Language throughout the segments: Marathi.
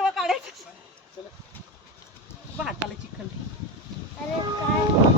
तेव्हा काढायचं. हाताला चिखल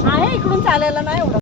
आहे इकडून चालायला नाही एवढं.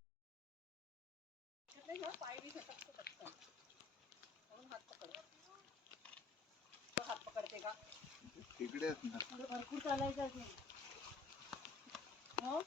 भरपूर चालायचं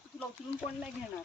तुला उचलून कोण नाही घेणार.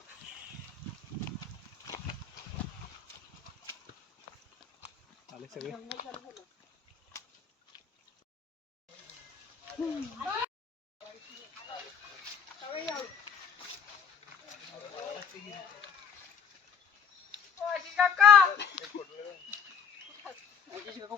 सगळे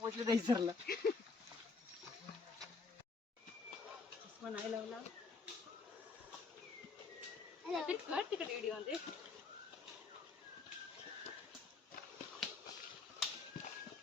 पोचले नाही सरला नाही लावला तिकडे व्हिडिओ मध्ये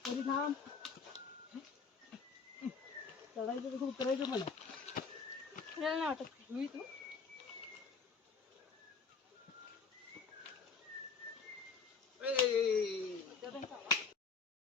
तरी थांब चढायचं कसं उतरायचं मला नाही वाटत तू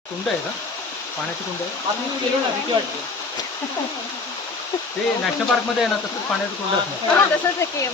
कुंड आहे का पाण्याची कुंड आहे आम्ही गेलो ना भीती वाटते ते नॅशनल पार्क मध्ये आहे ना तसंच पाण्याचं कुंड असणार तसंच आहे की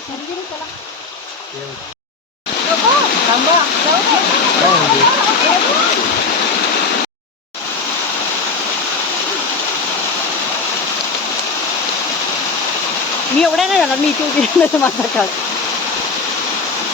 मी एवढ्या नाही जाणार मी इथे उभी राहिलं माझा काळ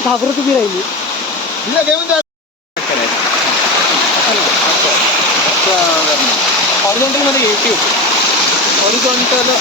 घाबरत उभी राहिली घेऊन जा हॉरिझॉन्टल मध्ये घ्यायची हॉरिझॉन्टल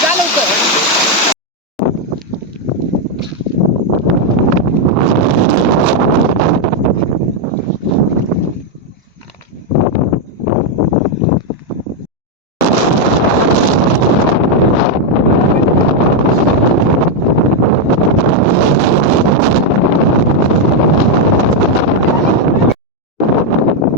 जा लवकर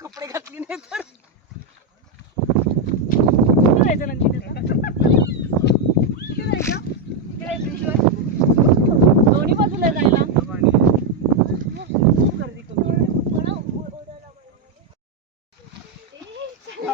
कपडे घातली नाही तर दोन्ही बाजूला जायला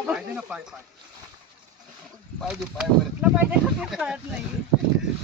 पाहिजे ना पाय पाय पाहिजे पाय बरं पाहिजे कळत नाही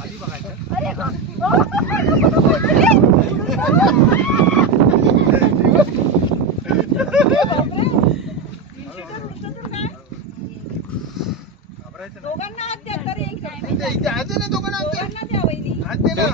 आधी बघायचं अरे दोघांना हात द्या तर एक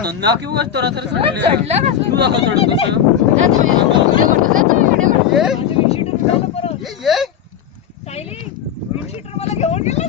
नन्ना किंवा तर चढला मला घेऊन गेलं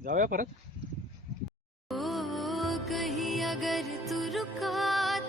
जाऊया परत कहीं अगर तू रुका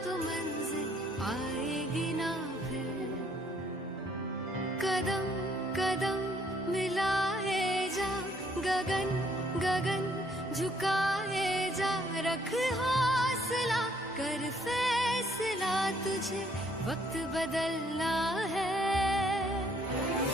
तो मंजिल आएगी ना फिर कदम कदम मिलाए जा गगन गगन झुकाए जा रख हौसला कर फैसला तुझे वक्त बदलना है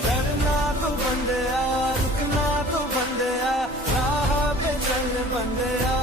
डरना तो बंदया रुकना तो बंदया राह पे चल बंदया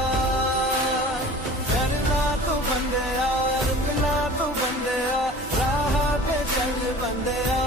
डरना तो बंदया रुकना तो बंदया राह पे चल बंदया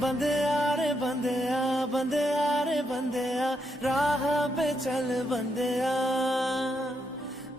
बंदया रे बंदया बंदया रे बंदया राह पे चल बंदया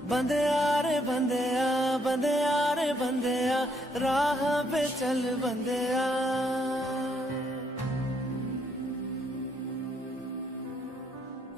बंदया रे बंदया बंदया रे बंदया राह पे चल बंदया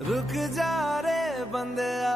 रुक जा रे बंदया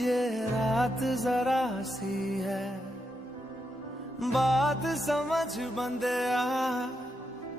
ये रात जरा सी है बात समझ बंदया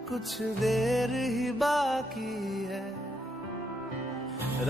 कुछ देर ही बाकी है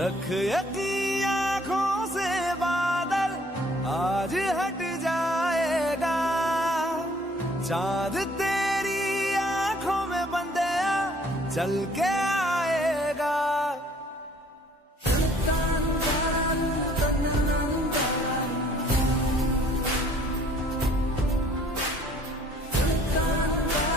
रख यकीन आँखों से बादल आज हट जाएगा चांद तेरी चल के आएगा।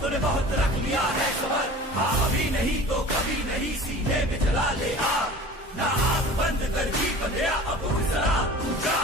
तूने बहुत रख लिया है खबर, हाँ अभी नहीं तो कभी नहीं, सीने में जला ले आग, ना आग बंद कर जी बंधया अब जरा तू जा।